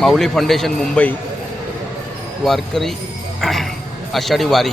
माऊली foundation Mumbai वारकरी आषाढी वारी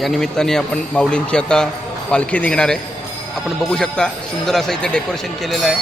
या निमित्ताने आपण माऊलींची आता पालखी निघणार आहे. आपण बघू शकता सुंदर असं इथे डेकोरेशन केलेलं आहे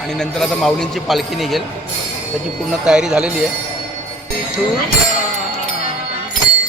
आणि नंतर आता माऊलींची पालखी निघेल, त्याची पूर्ण तयारी झालेली आहे.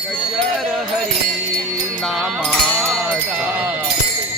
गजर हरी नामाचा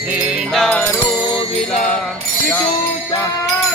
झेंडा रोविला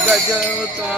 गजवता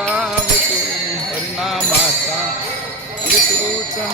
हरिनामाचा विठूचा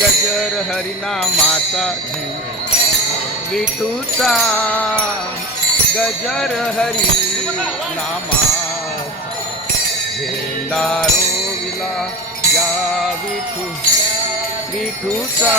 गजर हरिनामाचा विठूचा गजर हरी नामाचा झेंडा रोविला या विठूचा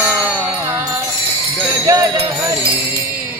गजर हरी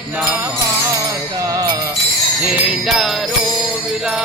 नामाचा झेंडा रोविला.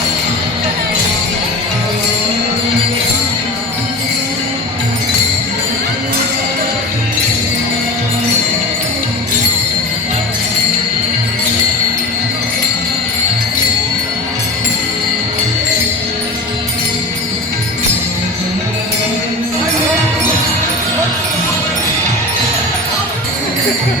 सॉरी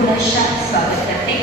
पुनश्च स्वागत करते.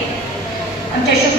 आमच्या शुभ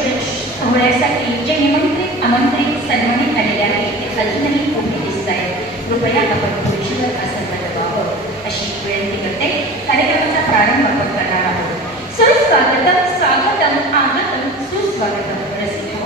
सोहळ्यासाठी जे निमंत्रित आमंत्रित सन्मानित आलेले आहेत ते अजूनही उभे दिसत आहेत. कृपया आपण खुर्चीवर आसन बसवावं अशी विनंती करते. कार्यक्रमाचा प्रारंभ आपण करणार आहोत. सुस्वागतम स्वागतम आगतम सुस्वागतम रसिको.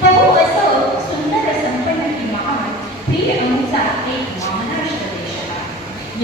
प्रभू असं सुंदर संपन्न की महान प्रिय अमुचा एक महाराष्ट्र देश आहे.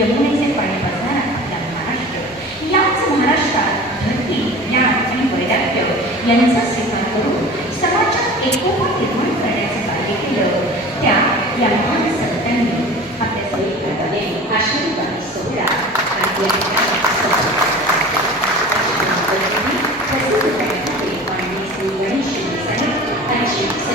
यमुनेचे पाणी बसणारा आपला महाराष्ट्र. याच महाराष्ट्रात धरती ज्ञान आणि वैराग्य यांचा स्वीकार करून समाजात एकोपा निर्माण करण्याचे कार्य केलं. त्या या महान संतांनी आपल्या सगळीकडे आशीर्वाद सोहळा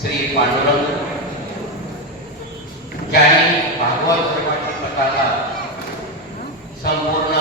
श्री पांडुरंग ज्यांनी भागवत धर्माची पताका संपूर्ण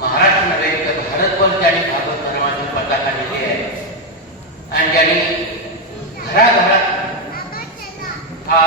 महाराष्ट्र नव्हे तर भारतभर ज्यांनी भागवत धर्माची पताका नेली आहे आणि ज्यांनी घराघरात हा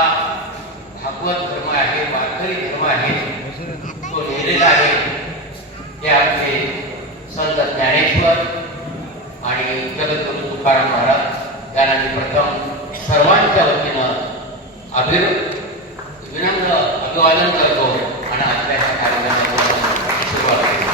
भागवत धर्म आहे, वारकरी धर्म आहे, तो नेलेला आहे. ते आपले संत ज्ञानेश्वर आणि जगद्गुरु तुकाराम महाराज यांना मी प्रथम सर्वांच्या वतीनं विनम्र अभिवादन करतो आणि आपल्या कार्यक्रमाला सुरुवात केली.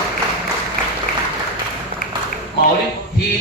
माऊली ही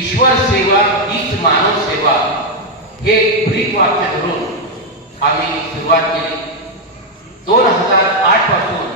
ईश्वर सेवा हीच मानव सेवा हे ब्रीद वाक्य धरून आम्ही सुरुवात केली. 2008 पासून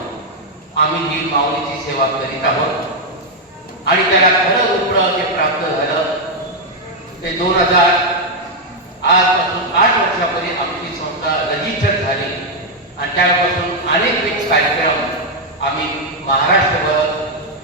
आम्ही ही माऊलीची सेवा करीत आहोत आणि त्याला खरं उपळं जे प्राप्त झालं ते 2000 आजपासून 8 वर्षापर्यंत आमची संस्था रजिस्टर झाली आणि त्यापासून अनेक कार्यक्रम आम्ही महाराष्ट्रभर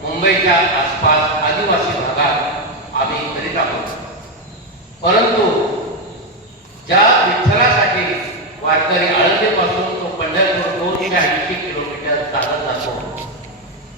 मुंबईच्या आसपास आदिवासी भागात आम्ही करीत आहोत. परंतु ज्या विठ्ठलासाठी वारकरी आळंदीपासून तो पंढरपूर 280 किलोमीटर चालत जातो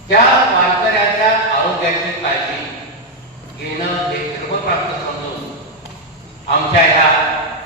त्या वारकऱ्याच्या आरोग्याची काळजी घेणं हे धर्मप्राप्त समजून आमच्या ह्या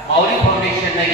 माऊली फाउंडेशनने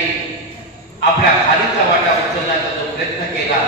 आपल्या खालीचा वाटा उचलण्याचा जो प्रयत्न केला,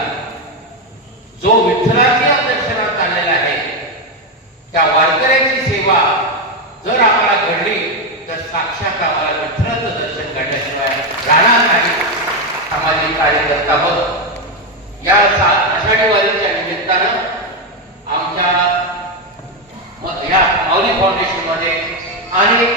जो विठ्ठलाच्या दर्शनात आलेला आहे त्या वारकऱ्याची सेवा जर आम्हाला घडली तर साक्षात आम्हाला विठ्ठलाचं दर्शन करण्याशिवाय राहणार नाही. सामाजिक कार्यकर्ता आहोत. या आषाढी वारीच्या निमित्तानं आमच्या या माऊली फाउंडेशन मध्ये अनेक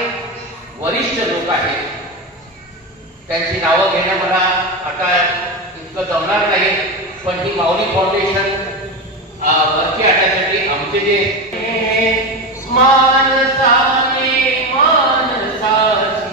वरिष्ठ लोक आहेत. त्यांची नावं घेणं मला आता इतकं जमणार नाही, पण ही माऊली फाउंडेशन वरती आणण्यासाठी आमचे जे मानसाने मानसाची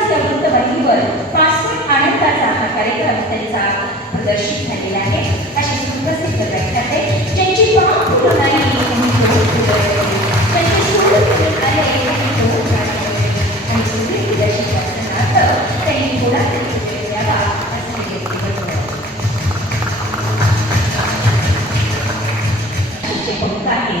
रक्ताचे पंख आहे,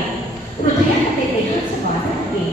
हृदयामध्ये देहाचं वादळ आहे,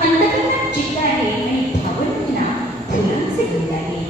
अंतकरणात चित्त आहे आणि भावना फुलांचे गंध आहे.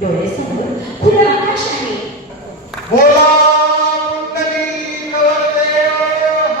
डोळ्यासमोर खुलं आकाश आहे. बोला पुंडलिक वरदेव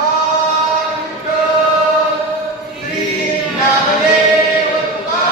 हर विठ्ठल, श्री ज्ञानदेव तुकाराम,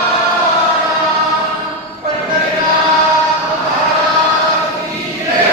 पंढरीनाथ महाराज की जय,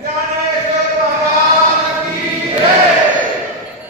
ज्ञानेश्वर महाराज की जय,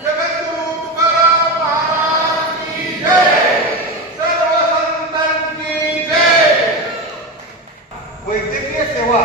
जगद्गुरु तुकाराम महाराज की जय, सर्व संतांची जय. वैद्यकीय सेवा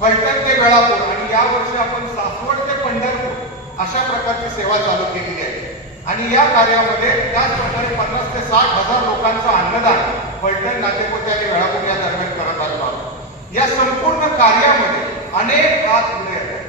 फलटण ते वेळापूर आणि यावर्षी आपण सासवड ते पंढरपूर अशा प्रकारची सेवा चालू केलेली आहे. आणि या कार्यामध्ये त्याच प्रकारे 50 ते 60 हजार लोकांचं अन्नदान फलटण, नातेपुते आणि वेळापूर या दरम्यान करत आलो आहोत. या संपूर्ण कार्यामध्ये अनेक हात पुढे येतात,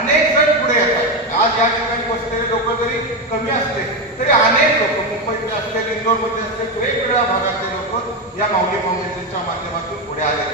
अनेक जण पुढे येतात. आज या ठिकाणी बसलेले लोक जरी कमी असले तरी अनेक लोक मुंबईतले असतील, इंदोरमध्ये असतील, वेगवेगळ्या भागातले लोक या माऊली फाउंडेशनच्या माध्यमातून पुढे आले.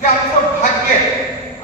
हे आमचं भाग्य आहे.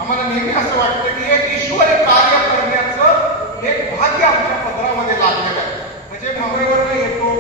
आम्हाला नेहमी असं वाटतं की एक ईश्वरी कार्य करण्याचं एक भाग्य आमच्या पदरामध्ये लागलेलं आहे. म्हणजे मुंबईवरून येतो,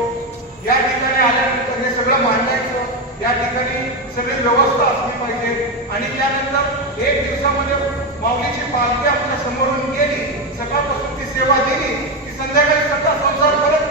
या ठिकाणी आल्यानंतर हे सगळं मांडायचं, या ठिकाणी सगळी व्यवस्था असली पाहिजे आणि त्यानंतर एक दिवसामध्ये माऊलीची पालखी आमच्या समोरून गेली, सकाळपासून ती सेवा दिली की संध्याकाळी सगळा संसार परत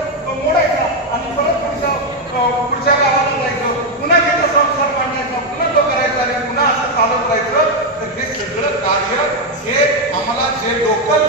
मोडायचा आणि परत पुढच्या गावाला जायचं, पुन्हा तिथं संसार मांडायचा, पुन्हा तो करायचा आणि पुन्हा असं चालत राहायचं. तर हे सगळं कार्य हे आम्हाला जे लोकल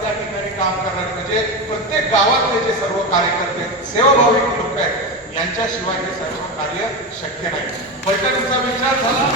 त्या ठिकाणी काम करणार म्हणजे प्रत्येक गावातले जे सर्व कार्यकर्ते सेवाभावी लोक आहेत यांच्याशिवाय हे सर्व कार्य शक्य नाही. फलटणचा विचार झाला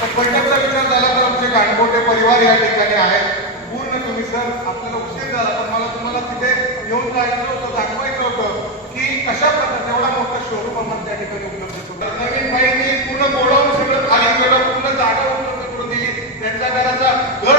तर फलटणचा विचार झाला तर आमचे गाणकोटे परिवार या ठिकाणी आहेत. पूर्ण तुम्ही सर आपल्याला उशीर झाला पण मला तुम्हाला तिथे येऊन जायचं होतं, दाखवायचं होतं की कशा प्रकारचं एवढा मोठा शोरूम आम्हाला त्या ठिकाणी उपलब्ध होतो. नवीन बाईंनी पूर्ण गोडाऊन सगळं खाली केलं, पूर्ण जागा उपलब्ध करून दिली. त्यांच्या घराचा घर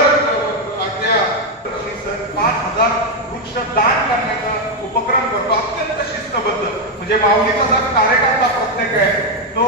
5,000 वृक्ष दान करण्याचा उपक्रम करतो अत्यंत शिस्तबद्ध. म्हणजे माऊलीचा जर कार्यकर्ता प्रत्येक आहे तो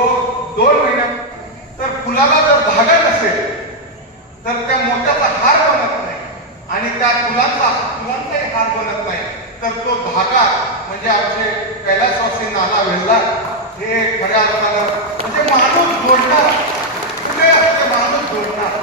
2 महिन्यात तर फुलाला जर धागा नसेल तर त्या मोत्याचा हार बनत नाही आणि त्या फुलांचाही हार बनत नाही. तर तो धागा म्हणजे आमचे कैलासवासी नाना वेल्ला हे खऱ्या अर्थानं म्हणजे माणूस जोडणार, पुढे असते माणूस जोडणार.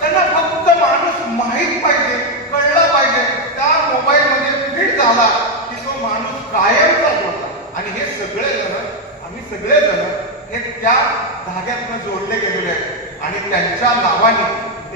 त्यांना फक्त माणूस माहीत पाहिजे, कळला पाहिजे, त्या मोबाईलमध्ये फिट झाला की तो माणूस कायमचा जोडला. आणि हे आम्ही सगळेजण हे त्या धाग्यातनं जोडले गेलेले आहेत. आणि त्यांच्या नावाने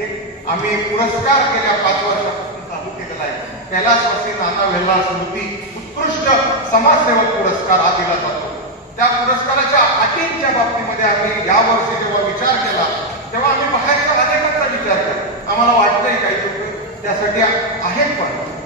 एक आम्ही पुरस्कार गेल्या 5 वर्षापासून चालू केलेला आहे. कैलासवासी नाना वेल्ला स्मृती उत्कृष्ट समाजसेवक पुरस्कार हा दिला जातो. त्या पुरस्काराच्या अटींच्या बाबतीमध्ये आम्ही या वर्षी जेव्हा विचार केला तेव्हा आम्ही बाहेरच्या अनेकांचा विचार केला. आम्हाला वाटतंय काही लोक त्यासाठी आहेत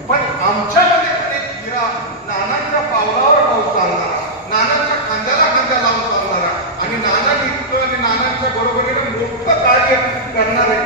पण आमच्यामध्ये एक हिरा नानांच्या पावलावर पाऊल चालणारा, नानांच्या खांद्याला खांद्या लावून चालणारा आणि नाना निघतो आणि नानांच्या बरोबरीने मोठं कार्य करणारे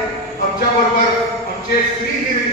आमच्या बरोबर आमचे श्रीहरी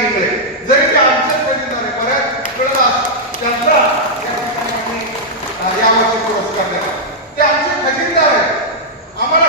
इंगळे जरी ते आमच्याच खजिनदार आहे. बऱ्याच वेळेला त्यांचा यावर्षी पुरस्कार द्यावा, ते आमचे खजिनदार आहेत. आम्हाला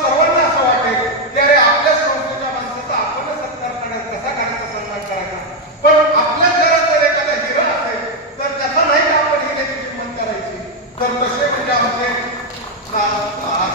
सर्वांना असं वाटेल की अरे आपल्या संस्थेच्या माणसाचा आपण सत्कार करायचा, कसा करायचा, सन्मान करायचा. पण आपल्या घरात जर एखादा हिरा असेल तर त्याचा नाही का आपण हिऱ्याची किंमत करायची. तर तसे म्हणजे आमचे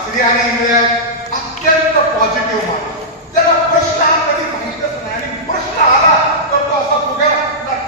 श्रीहरी इंगळे अत्यंत पॉझिटिव्ह माणूस. त्याला प्रश्न हा कधी माहीतच नाही आणि प्रश्न आला तर तो असा फुग्या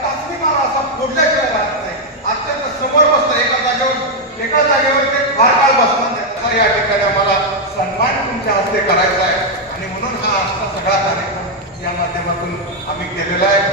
टाचणी मारा असा फोडल्याशिवाय राहत नाही. अत्यंत समोर बसतं एका जागेवर ते फार काळ बसणार नाही. या ठिकाणी आम्हाला सन्मान तुमच्या हस्ते करायचा आहे आणि म्हणून हा आजचा सगळा कार्यक्रम या माध्यमातून आम्ही केलेला आहे.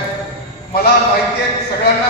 मला माहिती आहे की सगळ्यांना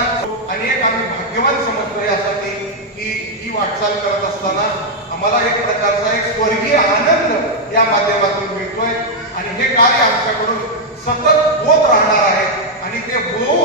अनेक आम्ही भाग्यवान समजतो यासाठी की ही वाटचाल करत असताना आम्हाला एक प्रकारचा एक स्वर्गीय आनंद या माध्यमातून मिळतोय आणि हे कार्य आमच्याकडून सतत होत राहणार आहे आणि ते हो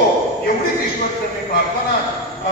एवढीच ईश्वरचरणी प्रार्थना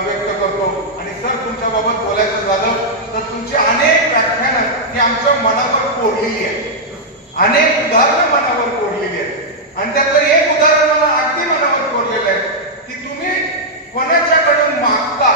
व्यक्त करतो. आणि सर तुमच्या बाबत बोलायचं झालं तर तुमची अनेक व्याख्यानं ही आमच्या मनावर कोरलेली आहे, अनेक उदाहरणं मनावर कोरलेली आहेत आणि त्यातलं एक उदाहरण मला अगदी मनावर कोरलेलं आहे की तुम्ही कोणाच्याकडून मागता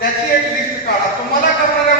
त्याची एक लिस्ट काढा, तुम्हाला करणाऱ्या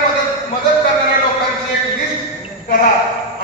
मदत करणाऱ्या लोकांची एक लिस्ट करा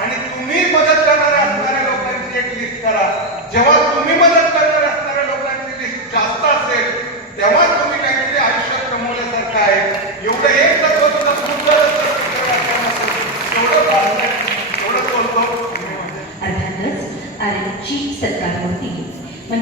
आणि तुम्ही मदत करणाऱ्या असणाऱ्या लोकांची एक लिस्ट करा. जेव्हा तुम्ही मदत करणाऱ्या असणाऱ्या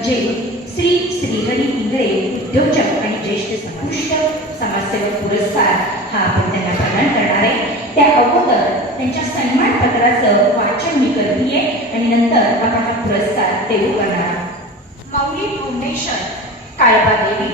म्हणजे श्री श्रीहरी इंगळे उद्योजक आणि ज्येष्ठ उत्कृष्ट समाजसेवक पुरस्कार हा आपण त्यांना प्रदान करणार आहे. त्या अगोदर त्यांच्या सन्मान पत्राचं वाचन मी करते आणि नंतर आपण हा पुरस्कार देऊ करणार. माऊली फाउंडेशन काळबादेवी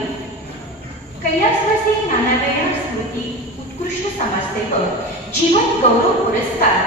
कैलासवासी नानाबाई स्मृती उत्कृष्ट समाजसेवक जीवन गौरव पुरस्कार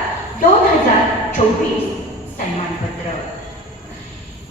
2024 सन्मानपत्र.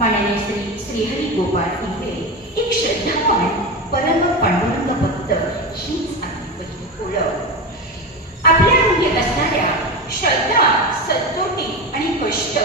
माननीय श्री श्रीहरी गोपाळ इंगळे एक श्रद्धावान परम पांडुरंग भक्त हीच आपली पहिली ओळख. आपल्यामध्ये असणाऱ्या श्रद्धा, सत्तोटी आणि कष्ट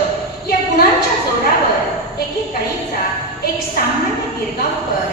या गुणांच्या जोरावर एकेकाळीचा एक सामान्य गिरगावकर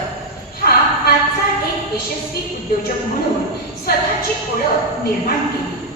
हा आजचा एक यशस्वी उद्योजक म्हणून स्वतःची ओळख निर्माण केली.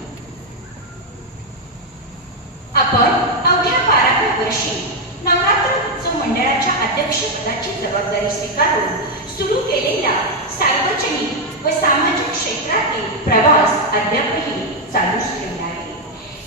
आपण अवघ्या 12व्या वर्षी नवरात्र उत्सव मंडळाच्या अध्यक्षपदाची जबाबदारी स्वीकारून सुरू केलेला सार्वजनिक व सामाजिक क्षेत्रातील प्रवास अद्यापही चालूच ठेवला आहे.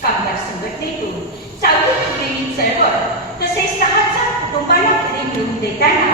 कामगार संघटनेतून चालू ठेवलेली चळवळ तसेच 6,000 कुटुंबांना घरे मिळवून देताना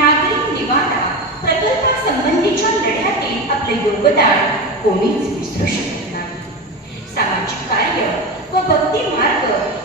नागरिक निवारा प्रकल्पासंबंधीच्या लढ्यातील आपले योगदान कोणीच विसरू शकत नाही. सामाजिक कार्य व भक्ती मार्ग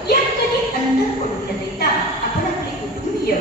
यात कधी अंतर पडू न देता आपण आपले कुटुंबीय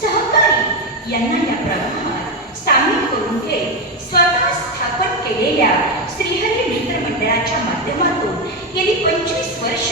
सहकारी यांना या प्रवाहात सामील करून घेत स्वतः स्थापन केलेल्या श्रीहरी मित्र मंडळाच्या माध्यमातून गेली 25 वर्ष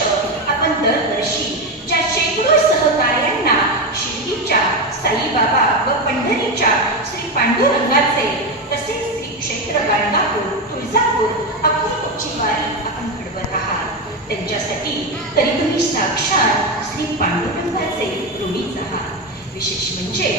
आपण दरवर्षी ज्या शेकडो सहकार्यांना शिर्डीच्या साईबाबा व पंढरीच्या श्री पांडुरंगाचे तसेच श्री क्षेत्र गाणगापूर, तुळजापूर, अक्कलकोटची वारी आपण घडवत आहात, त्यांच्यासाठी तरी तुम्ही साक्षात श्री पांडुरंगाचे ऋणीच आहात. विशेष म्हणजे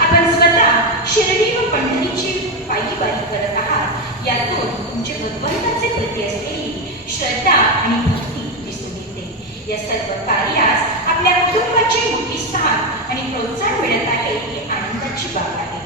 आपण स्वतः शिर्डी व पंढरीची पायी वारी करत आहात. यातून तुमचे भगवंताचे प्रती असलेली श्रद्धा आणि भक्ती दिसून येते. या सर्व कार्यास आपल्या कुटुंबाची मोठी साथ आणि प्रोत्साहन मिळत आहे ही आनंदाची बाब आहे.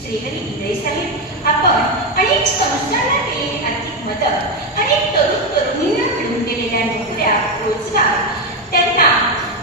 श्रीहरी इंगळे साहेब, आपण अनेक संस्थांना केलेली आर्थिक मदत, अनेक तरुण तरुणींना मिळवून दिलेल्या नोकऱ्या, रोजगार, त्यांना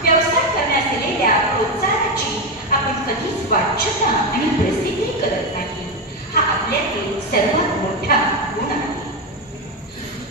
व्यवसाय करण्यास दिलेल्या प्रोत्साहनाची आपण कधीच वाच्यता आणि प्रसिद्धी करत नाही. हा आपल्यातील सर्वात मोठा गुण आहे.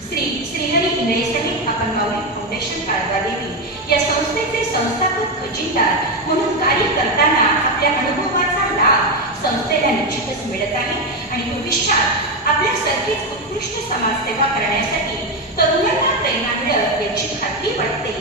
श्रीहरी इंगळे साहेब, आपण माऊली फाउंडेशन काळबादेवी या संस्थेचे संस्थापक खजिनदार म्हणून कार्य करताना आपल्या अनुभवाचा लाभ संस्थेला निश्चितच मिळत आहे आणि भविष्यात आपल्यासारखीच उत्कृष्ट समाजसेवा करण्यासाठी तरुणांना प्रेरणा मिळत याची खात्री वाटते.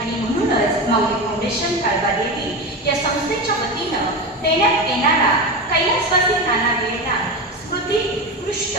आणि म्हणूनच माऊली फाउंडेशन काळबादेवी या संस्थेच्या वतीनं देण्यात येणारा कैलासवासी नानाबाईंना स्मृती उत्कृष्ट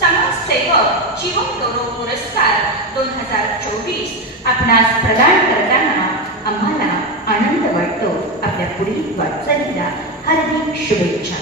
समाजसेवक जीवन गौरव पुरस्कार 2024 आपणास प्रदान करताना आम्हाला आनंद वाटतो. आपल्या पुढील वाटचालीला हार्दिक शुभेच्छा.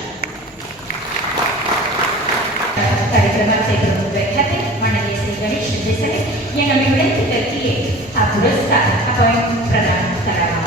कार्यक्रमाचे प्रमुख व्याख्याते माननीय श्री गणेश शिंदे साहेब यांना मी विनंती करते हा पुरस्कार आपण प्रदान करावा.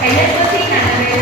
कैलासवासी नानाबाई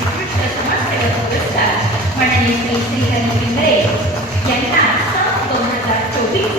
उत्कृष्ट समाजसेवक पुरस्कार माननीय श्री श्रीहरी इंगळे यांना 2024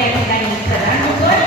या ठिकाणी प्रदान होतोय.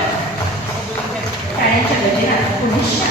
टाळ्यांच्या गजरात पुढच्या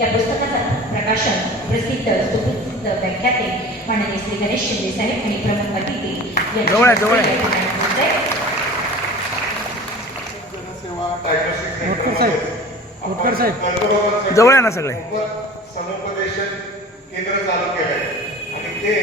या पुस्तकाचं प्रकाशन प्रसिद्ध सुप्रसिद्ध व्याख्याते माननीय श्री गणेश शिंदे साहेब आणि प्रमुख अतिथी जवळ आहे ना सगळे समुपदेशन केंद्र चालू केलंय आणि ते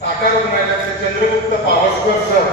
टाटा रुग्णालयाचे चंद्रगुप्त पावसकर सर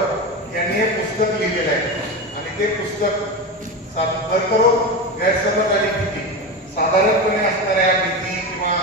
यांनी हे पुस्तक लिहिलेलं आहे. आणि ते पुस्तक कर्करोग, गैरसमज आणि भीती, साधारणपणे असणाऱ्या भीती किंवा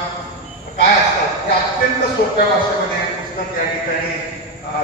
काय असतात हे अत्यंत सोप्या भाषेमध्ये हे पुस्तक या ठिकाणी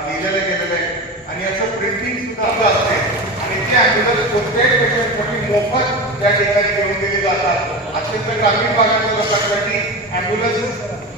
लिहिलेलं गेलेलं आहे. आणि याचं प्रिंटिंग सुद्धा असते आणि ते ॲम्ब्युलन्स कोणत्याही पेशंटसाठी मोफत त्या ठिकाणी घेऊन दिले जातात. अत्यंत ग्रामीण भागातील लोकांसाठी ॲम्ब्युलन्स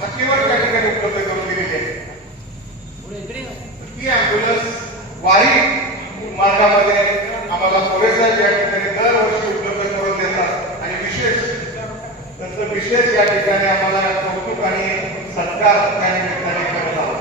हाकेवर त्या ठिकाणी उपलब्ध करून दिलेली आहे. ती ॲम्ब्युलन्स वारी मार्गामध्ये आम्हाला पोरे साहेब या ठिकाणी दरवर्षी उपलब्ध करून देतात. आणि विशेष त्याचं तर विशेष या ठिकाणी आम्हाला कौतुक आणि सत्कार त्या निमित्ताने करत आहोत.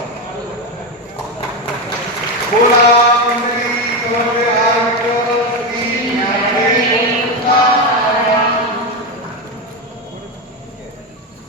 बोला मंडळी कळवळे हार विठ्ठल श्री ज्ञानदेव तुकाराम.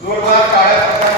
जोरदार टाळ्या पडतात.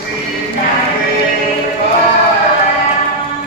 श्री ज्ञानदेव तुकाराम.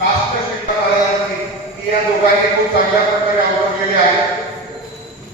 काष्ट शिल्पकला ही या दोघांनी खूप चांगल्या प्रकारे अवतरलेली आहे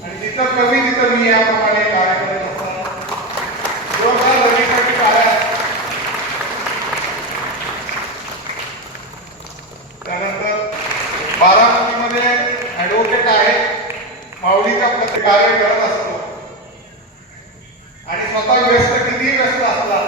आणि जिथं कमी तिथं मी याप्रमाणे कार्य करत असतात. जोरदार रवीसाठी टाळ्या. त्यानंतर बारामतीमध्ये ऍडव्होकेट आहे, माऊलीचा कार्य करत असतो आणि स्वतः व्यस्त कितीही व्यस्त असला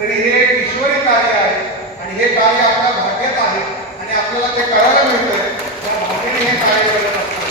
तरी हे एक ईश्वरी कार्य आहे आणि हे कार्य आपल्या भाग्यात आहे आणि आपल्याला ते करायला मिळतंय. त्या भाग्याने हे कार्य करत असतं.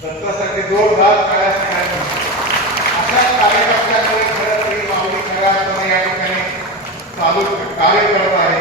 संतांसाठी जोरदार टाळ्या शिकायला. अशा कार्यकर्त्यांमुळे खरं तरी माऊली खऱ्या अर्थाने या ठिकाणी चालू कार्य करत आहे.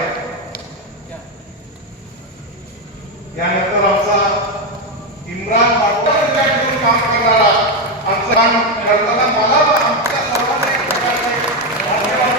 यानंतर आमचा इम्रान पाटकर या ठिकाणी काम करणारा आमचं काम करताना मला आमच्या सर्वांना एक प्रकारचे धन्यवाद.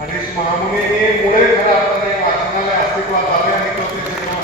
हरीश महामुनीने मुळे खऱ्या अर्थाने वाचनालय अस्तित्वात आले आणि तो ते सगळं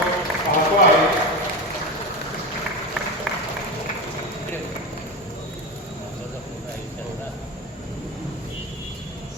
पाहतो आहे.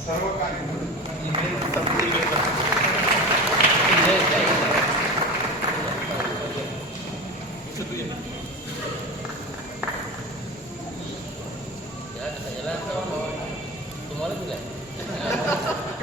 सर्व काही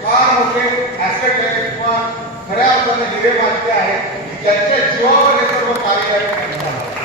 फार मोठे ऍस्पेक्ट आहेत किंवा खऱ्या अर्थाने हिरे बांधते आहेत ज्यांच्या जीवावर हे सर्व कार्य या ठिकाणी चालू आहे.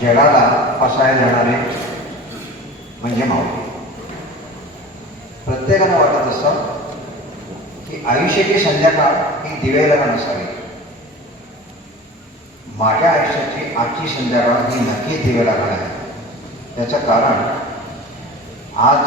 जगाला फसायला जाणारे म्हणजे माऊली. प्रत्येकाला वाटत असतं की आयुष्याची संध्याकाळ ही दिवेला नसावी. माझ्या आयुष्याची आजची संध्याकाळ ही नक्की दिवेला आहे. त्याचं कारण आज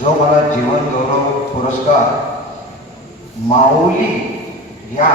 जो मला जीवन गौरव पुरस्कार माऊली ह्या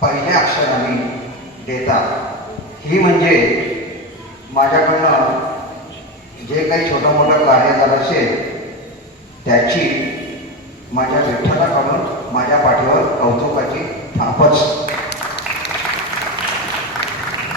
पहिल्या अक्षराने देतात ही म्हणजे माझ्याकडनं जे काही छोटं मोठं कार्य झालं असेल त्याची माझ्या विठ्ठलाकडून माझ्या पाठीवर कौतुकाची थापच.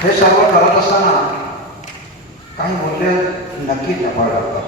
हे सर्व करत असताना काही मूल्य नक्कीच जपावं लागतात.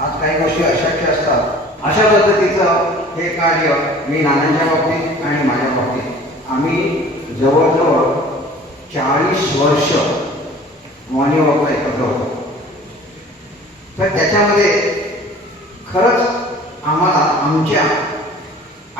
आज काही गोष्टी अशक्य असतात. अशा पद्धतीचं हे कार्य मी नानांच्या बाबतीत आणि माझ्या बाबतीत आम्ही जवळजवळ 40 वर्ष मॉर्निंग वॉकला एकत्र होतो. तर त्याच्यामध्ये खरंच आम्हाला आमच्या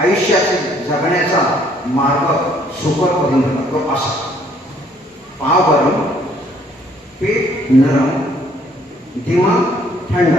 आयुष्याचे जगण्याचा मार्ग सुकर करून दिला तो असा. पाव गरम, पीठ नरम, दिमाग थंड,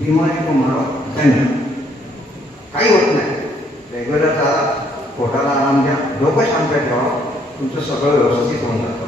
बिमारी को मारो दंड. काही होत नाही. रेग्युलर चाला, पोटाला आराम द्या, डोकं शांत ठेवा, तुमचं सगळं व्यवस्थित होऊन जातं.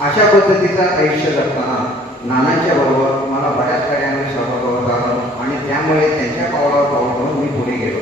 अशा पद्धतीचं आयुष्य जगताना नानांच्या बरोबर मला बऱ्याच कार्यामध्ये सहभाग झाला आणि त्यामुळे त्यांच्या पावलावर पाऊल करून मी पुढे गेलो.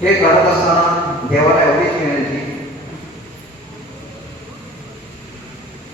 हे करत असताना देवाला एवढीच विनंती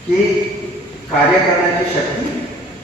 की कार्य करण्याची शक्ती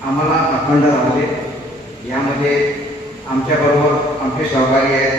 आम्हाला अखंड राहू दे. यामध्ये आमच्याबरोबर आमचे सहकारी आहेत.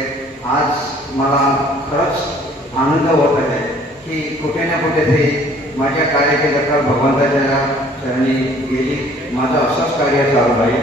आज मला खरंच आनंद होत आहे की कुठे ना कुठेतरी माझ्या कार्याची दखल भगवंताच्या चरणी गेली. माझं असंच कार्य चालू आहे.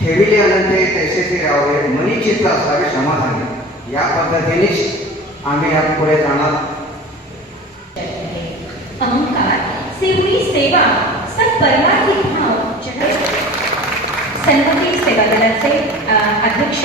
ठेविले अनंते तैसेचे राहावे, मनी चित्त असावे समाधानी. या पद्धतीनेच आम्ही यात पुढे जाणार. अहंकार सेवी सेवा सत्परमार्थी भाव सन्मती सेवा दलाचे अध्यक्ष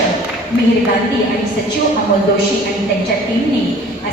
मिहिर गांधी आणि सचिव अमोल जोशी आणि त्यांच्या टीमने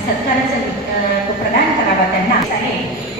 सत्काराचा तो प्रदान करावा त्यांना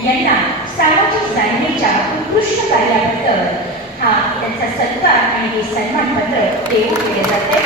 यांना सामाजिक जाणीवेच्या उत्कृष्ट कार्याबद्दल हा त्यांचा सत्कार आणि हे सन्मानपत्र देऊ केले जाते.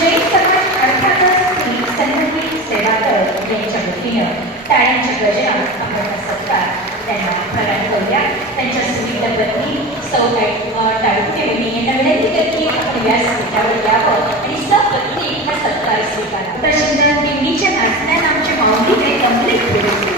जैन समाज अर्थातच श्री संघटित सेवा दल यांच्या वतीनं टाळ्यांच्या गजरात आपण हा सत्कार त्यांना प्रदान करूया. त्यांच्या सुविध पत्नी सौ टाळुदेवी यांना विनंती करते आपण व्यासपीठावर यावं आणि सपत्नी हा सत्कार स्वीकारा. प्रसिद्ध दिंडीच्या नाचण्याला आमच्या माऊलीने कंप्लीट केले.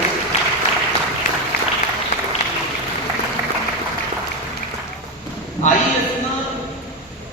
आई असणं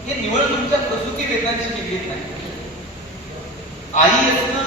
हे निवळ तुमच्या प्रसूती वेदनांशी निगडीत नाही. आई असणं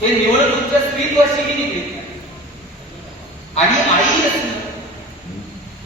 हे निवळ तुमच्या स्त्रीत्वाशीही निगडीत नाही. आणि आई असणं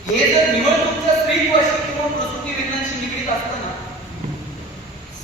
हे जर निवळ तुमच्या स्त्रीत्वाशी किंवा प्रसूती वेदनांशी निगडीत असतं ना,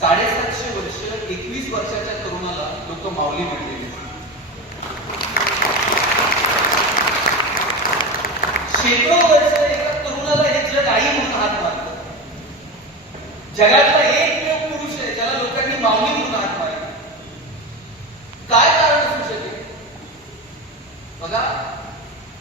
750 वर्ष 21 वर्षाच्या तरुणाला लोक माऊली म्हणलेले. शेकडो वर्ष एका तरुणाला हे जग आई म्हणून हात मारतं. जगातला एकमेव पुरुष आहे ज्याला लोकांनी माऊली म्हणून हात मारला. काय कारण असू शकेल? बघा,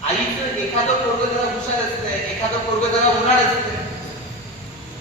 आईचं एखादं पोरग जरा हुशार असतंय, एखादं पोरग जरा उन्हाळ असतंय,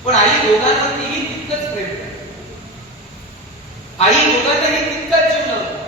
पण आई दोघांवरतीही तितकंच प्रेम करते. आई दोघांनाही तितकाच जीव लावतो.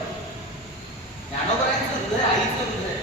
ज्ञानोबरायांचं हृदय आईचं हृदय,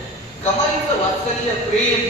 कमालीचं वात्सल्य प्रेम.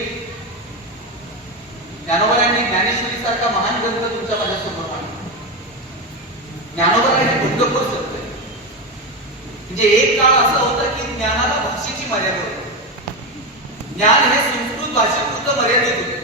ज्ञानोबरायांनी ज्ञानेश्वरी सारखा महान ग्रंथ तुमच्या माझ्यासमोर मांडला. ज्ञानोबरायांनी बंडखोर सत्य. म्हणजे एक काळ असा होता की ज्ञानाला भाषेची मर्यादा होती. ज्ञान हे संस्कृत भाषेपुरतं मर्यादित होते.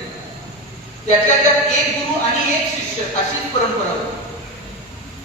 त्यातल्या त्यात एक गुरु आणि एक शिष्य अशीच परंपरा होती.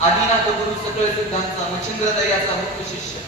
आदिनाथ गुरु सकळ सिद्धांचा, मच्छिंद्रदयाचा मुक्त शिष्य.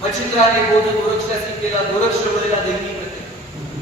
मच्छिंद्राने बोध गोरक्षासी केला, गोरक्ष श्रवलेला दैनिक प्रते,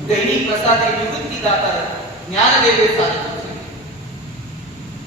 दैनिक प्रसादे निवृत्ती दातार, ज्ञान देवे साधक.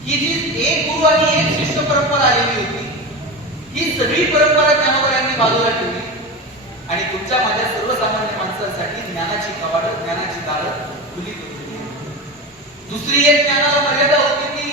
ही जी एक गुरु आणि एक शिष्य परंपरा आलेली होती, ही सगळी परंपरा ज्ञानोबरायांनी बाजूला ठेवली आणि तुमच्या माझ्या सर्वसामान्य माणसांसाठी ज्ञानाची कवाड, ज्ञानाची दारं खुली होती. दुसरी एक ज्ञानाला मर्यादा होती ती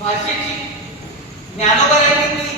भाषेची. ज्ञानोबरायांनी ती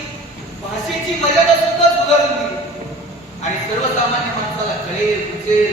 भाषेची मर्यादा सुद्धा सुधारून दिली आणि सर्वसामान्य माणसाला कळेल बुजेल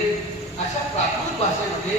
अशा प्राकृत भाषेमध्ये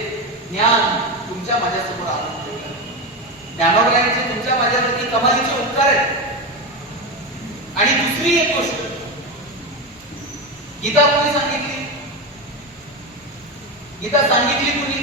ज्ञान तुमच्या माझ्यासमोर आणून ठेवलं. ज्ञानोबरायांचे तुमच्या माझ्यावरती कमालीचे उपकार आहेत. आणि दुसरी एक गोष्ट, गीता कोणी सांगितली? गीता सांगितली कुणी?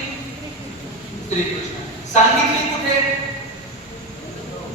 श्रीकृष्ण. सांगितली कुठे?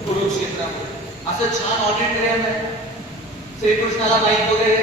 कुरुक्षेत्रामध्ये. असं छान ऑडिटोरियम आहे, श्रीकृष्णाला माईक वगैरे,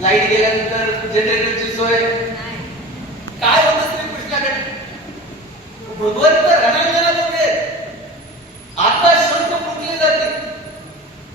लाईट गेल्यानंतर जनरेटरची सोय. काय होतं श्रीकृष्णाकडे? भगवंत रणांगणात होते. आता शंख फुंकले जाते.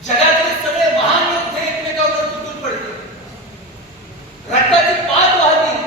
जगातले सगळे महान योद्धे एकमेकावर तुटून पडतील. रक्ताची पात वाहतील.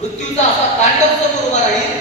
मृत्यूचा असा तांडव समोर उभा राहील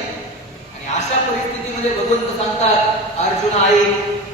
आणि अशा परिस्थितीमध्ये भगवंत सांगतात, अर्जुन आई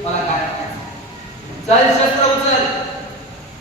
मला काय म्हणायचं? चल शस्त्र उचल.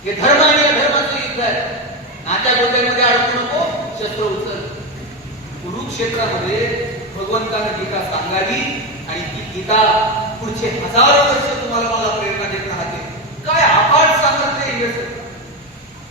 हे धर्म आणि अधर्माचं युद्ध आहे. नात्या गोत्यामध्ये अडकू नको, शस्त्र उचल. कुरुक्षेत्रामध्ये भगवंताने गीता सांगावी आणि ती गीता पुढचे हजारो वर्ष तुम्हाला मला प्रेरणा देत राहते. काय अफाट सामर्थ्य आहे.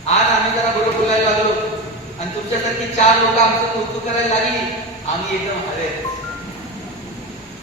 आज आम्ही जरा बरोबर बोलायला लागलो आणि तुमच्यासारखी 4 लोक आमचं कौतुक करायला लागली, आम्ही एकदम हवेत.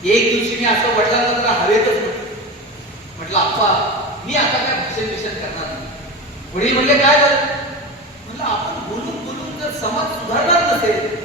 एक दिवशी मी असं वडिलांना जरा हवेतच म्हटलं, अप्पा मी आता काय भाषण करणार नाही. वडील म्हणले काय झालं? म्हणलं आपण बोलून बोलून जर समाज सुधारणार नसेल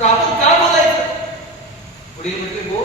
तर आपण का बोलायचं? वडील म्हणले हो,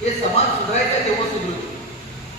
हे समाज सुधारायचा तेव्हा सुधरतो.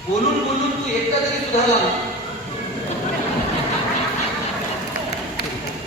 बोलून बोलून तू एकटा जरी सुधारला ना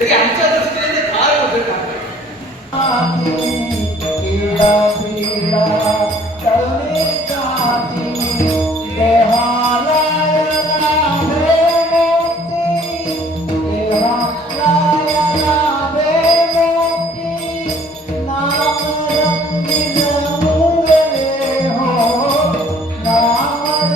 तरी आमच्या दृष्टीने ते फार मोठं काम आहे.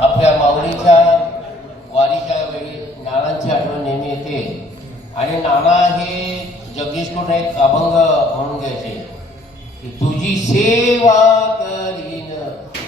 आपल्या माऊलीच्या वारीच्या वेळी नानांची आठवण नेहमी येते आणि नाना हे जगदीशकडून एक अभंग म्हणून घ्यायचे की तुझी सेवा करीन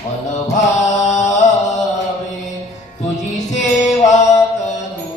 मन भावे, तुझी सेवा करून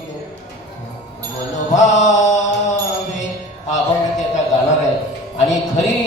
मन भावे, हा अभंग ते आता गाणार आहे. आणि खरी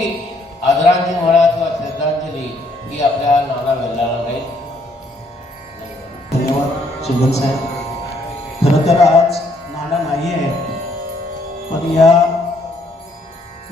आदरांजली म्हणा किंवा श्रद्धांजली ही आपल्या नाना वेल्लाला राहील. धन्यवाद चुंबन साहेब. खरं तर आज नाना नाही आहे, पण या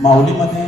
माऊलीमध्ये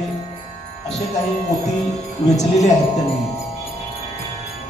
असे काही मोती वेचलेले आहेत त्यांनी.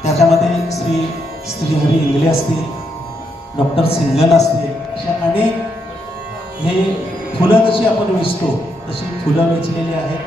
त्याच्यामध्ये श्रीहरी इंगले असतील, डॉक्टर सिंगन असतील, अशा अनेक हे फुलं जशी आपण वेचतो तशी फुलं वेचलेली आहेत.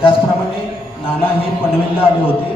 त्याचप्रमाणे नाना हे पनवेलला आले होते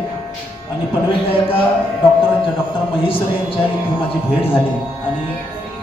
आणि पनवेलला एका डॉक्टर महेश्वर यांच्या इथे माझी भेट झाली आणि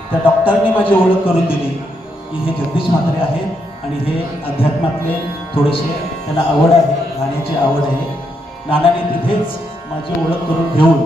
त्या डॉक्टरनी माझी ओळख करून दिली की हे जगदीश म्हात्रे आहेत आणि हे अध्यात्मातले थोडेसे त्यांना आवड आहे, गाण्याची आवड आहे. नानाने तिथेच माझी ओळख करून घेऊन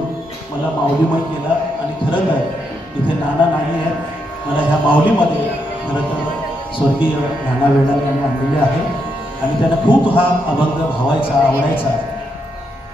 मला माऊलीमय केला आणि खरं तर इथे नाना नाही आहेत. मला ह्या माऊलीमध्ये खरं तर स्वर्गीय नाना वेडाल यांनी आणलेले आहे आणि त्यांना खूप हा अभंग भावायचा, आवडायचा.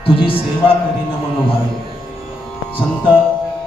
तुझी सेवा करीन मनोभावे. संत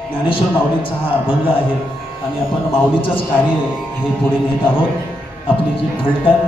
ज्ञानेश्वर माऊलींचा हा अभंग आहे आणि आपण माऊलीचंच कार्य हे पुढे नेत आहोत. आपली जी फलटण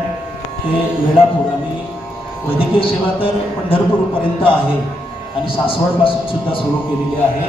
हे वेळापूर आणि वैद्यकीय सेवा तर पंढरपूरपर्यंत आहे आणि सासवडपासून सुद्धा सुरू केलेली आहे.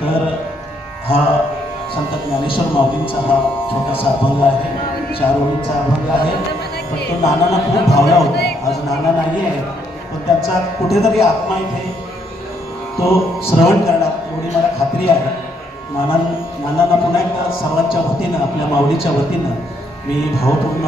तर हा संत ज्ञानेश्वर माऊलींचा हा छोटासा अभंग आहे, 4 ओळींचा अभंग आहे. पण तो नानांना खूप भावला होता. आज नाना नाही आहे, पण त्यांचा कुठेतरी आत्मा इथे तो श्रवण करणार एवढी मला खात्री आहे. नानांना पुन्हा एकदा सर्वांच्या वतीनं, आपल्या माऊलीच्या वतीनं मी भावपूर्ण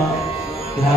ह्या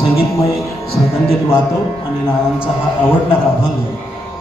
संगीतमय श्रद्धांजली वाहतो आणि नानांचा हा आवडणारा अभंग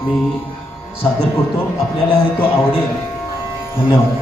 मी सादर करतो. आपल्याला हे तो आवडेल. धन्यवाद.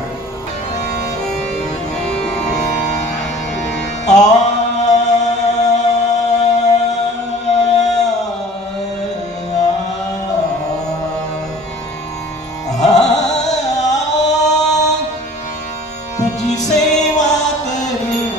तुझी सेवा करीन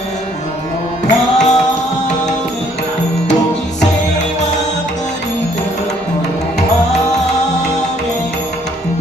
मनोभावे, तुझी सेवा करीन मनोभावे,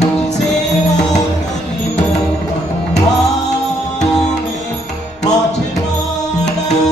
तुझी सेवा करीन मनोभावे. माझे मन हो,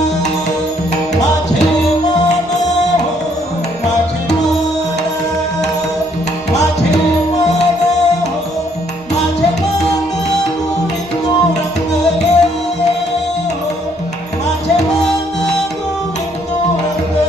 माझे मन, माझे मन हो, माझे मन गोविंदो रंगले हो, माझे मन गोविंदो रंगले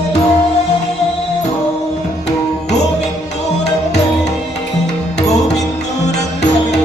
हो, गोविंदो रंगले, गोविंदो रंगले,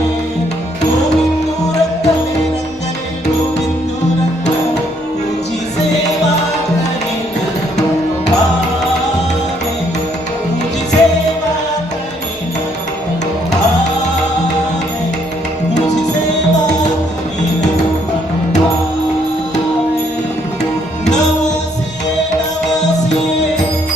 गोविंदो रंगले, रंगले गोविंदो रंगले. तुझी सेवा करीन मनोभावे, तुझी सेवा करीन मनोभावे, तुझी सेवा करीन मनोभावे. नवसिये नवसिये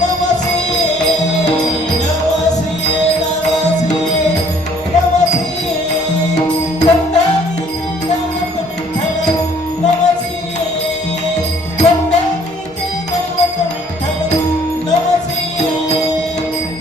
नवसिये नवसिये नवसिये नवसिये कंटाळीचे गावत विठ्ठल नवसिये, कंटाळीचे गावत विठ्ठल नवसिये,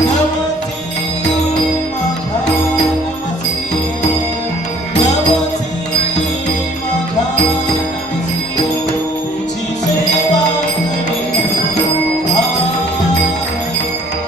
नवसिये माझा नवसिये, नवसिये माझा नवसिये. तुझी सेवा करीन मनोभावे,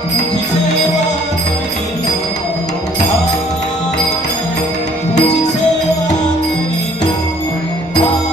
तुझी सेवा करीन मनोभावे, तुझी सेवा करीन मनोभावे.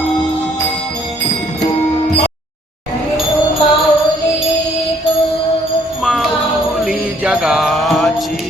माऊली जगाची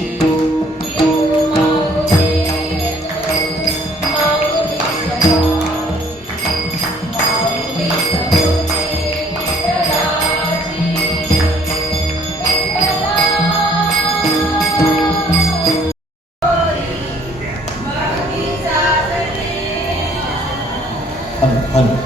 हॅलो.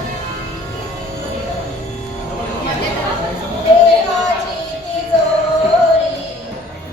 देवाची तिजोरी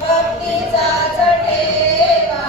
भक्तीचा ठेवा,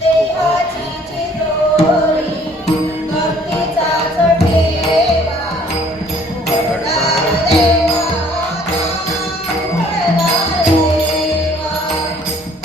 देवाची तिजोरी भक्तीचा ठेवा. उघडदार देवा उघडदार देवा,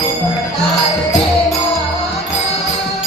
उघडदार देवा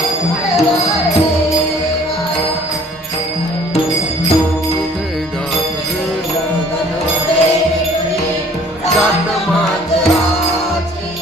उघडदार देवा. जात मातराची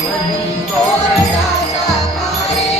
मनी कोरडाच्या काळे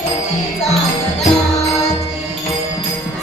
किती चांदण्याची,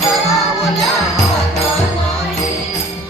सरावल्या हातांनी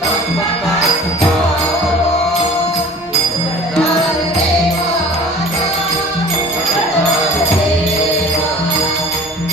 कंबकास पाहो. उघडदार देवा उघडदार देवा,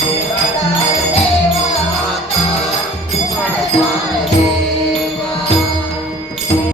उघडदार देवा उघडदार देवा.